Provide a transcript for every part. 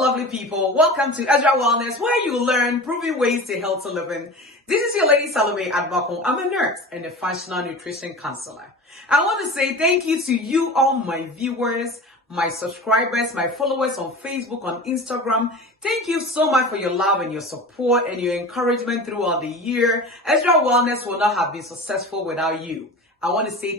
lovely people. Welcome to Ezra Wellness, where you learn proven ways to healthy living. This is your lady Salome Adbako. I'm a nurse and a functional nutrition counselor. I want to say thank you to you, all my viewers, my subscribers, my followers on Facebook, on Instagram. Thank you so much for your love and your support and your encouragement throughout the year. Ezra Wellness will not have been successful without you. I want to say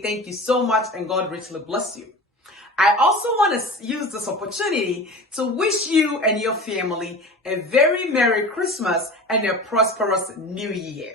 thank you so much and God richly bless you. I also want to use this opportunity to wish you and your family a very Merry Christmas and a prosperous New Year.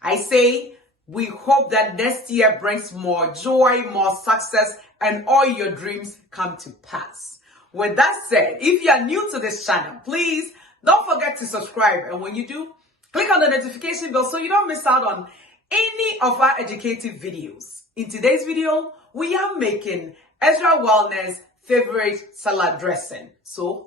I say we hope that next year brings more joy, more success, and all your dreams come to pass. With that said, if you are new to this channel, please don't forget to subscribe. And when you do, click on the notification bell so you don't miss out on any of our educative videos. In today's video, we are making Ezra Wellness favorite salad dressing. So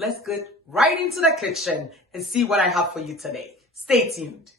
let's get right into the kitchen and see what I have for you today. Stay tuned.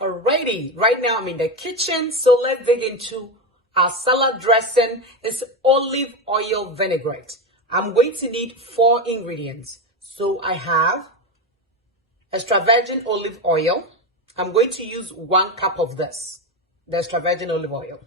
Alrighty, right now I'm in the kitchen, so let's dig into our salad dressing. It's olive oil vinaigrette. I'm going to need 4 ingredients. So I have extra virgin olive oil. I'm going to use 1 cup of this, the extra virgin olive oil.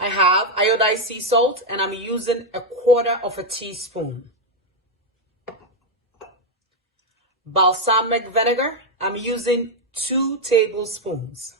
I have iodized sea salt, and I'm using 1/4 teaspoon. Balsamic vinegar, I'm using 2 tablespoons.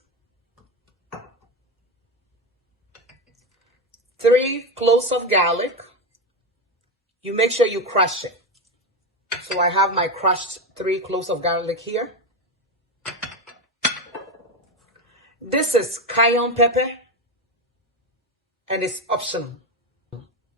3 cloves of garlic. You make sure you crush it. So I have my crushed 3 cloves of garlic here. This is cayenne pepper, and it's optional.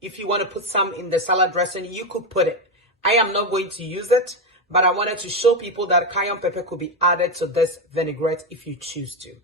If you want to put some in the salad dressing, you could put it. I am not going to use it, but I wanted to show people that cayenne pepper could be added to this vinaigrette if you choose to.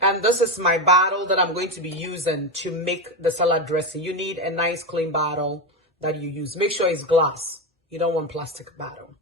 And this is my bottle that I'm going to be using to make the salad dressing. You need a nice clean bottle that you use. Make sure it's glass. You don't want plastic bottle.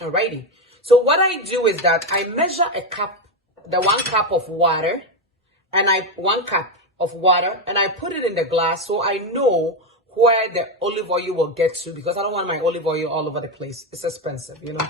Alrighty. So what I do is that I measure a cup, the 1 cup of water, and 1 cup of water, and I put it in the glass so I know where the olive oil will get to, because I don't want my olive oil all over the place. It's expensive, you know.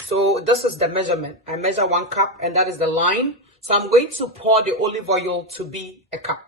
So this is the measurement. I measure 1 cup, and that is the line. So I'm going to pour the olive oil to be a cup.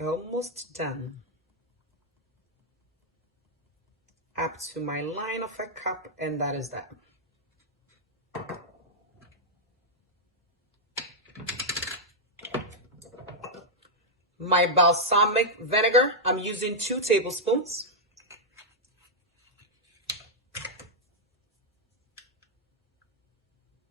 Almost done. Up to my line of a cup, and that is that. My balsamic vinegar, I'm using 2 tablespoons.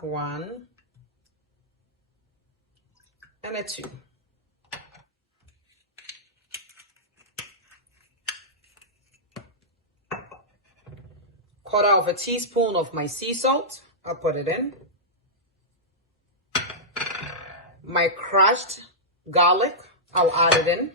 One and a 2. Quarter of a teaspoon of my sea salt. I'll put it in. My crushed garlic, I'll add it in.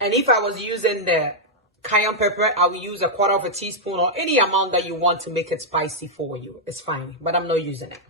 And if I was using the cayenne pepper, I will use 1/4 teaspoon or any amount that you want to make it spicy for you. It's fine, but I'm not using it.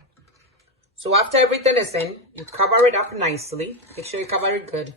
So after everything is in, you cover it up nicely. Make sure you cover it good.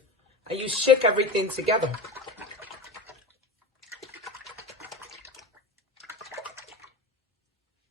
And you shake everything together.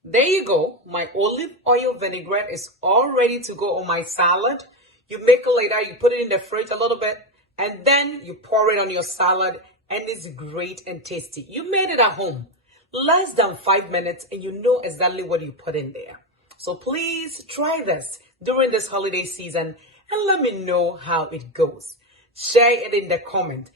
There you go. My olive oil vinaigrette is all ready to go on my salad. You make it later, you put it in the fridge a little bit, and then you pour it on your salad, and it's great and tasty. You made it at home. Less than 5 minutes, and you know exactly what you put in there. So please try this during this holiday season and let me know how it goes. Share it in the comment.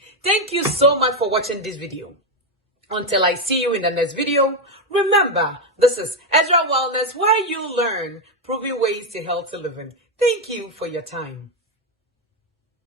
Thank you so much for watching this video. Until I see you in the next video, Remember, this is Ezra Wellness, where you learn proven ways to healthy living. Thank you for your time.